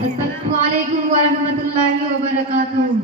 अस्सलामुअलैकुम वरहमतुल्लाहि वबरकातुहू।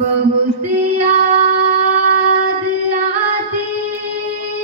बहुत याद आती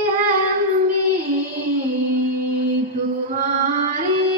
है अम्मी तुम्हारी,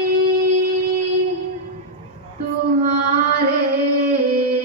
तुम्हारे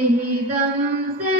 ही दम से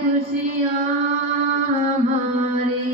खुशियाँ हमारी।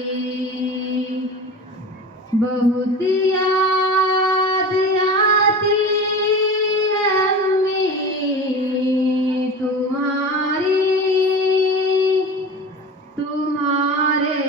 बहुत याद आती है अम्मी तुम्हारी, तुम्हारे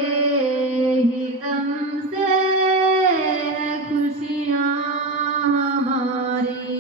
ही दम से खुशियाँ हमारी।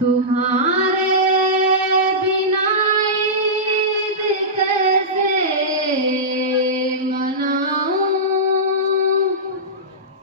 तुम्हारे बिना ईद कैसे मनाऊं,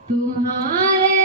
तुम्हारे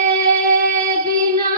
बिना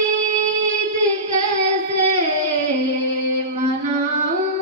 ईद कैसे मनाऊं।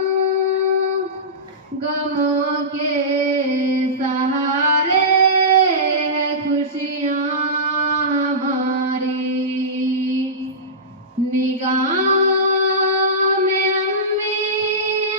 गमों के सहारे खुशियाँ हमारी। निगाहों में अम्मी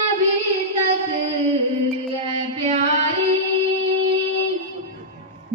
अभी तक है प्यारी,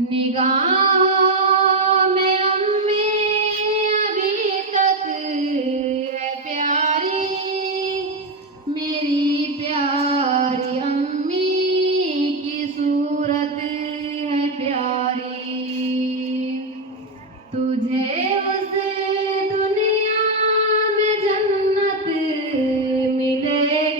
निगाहों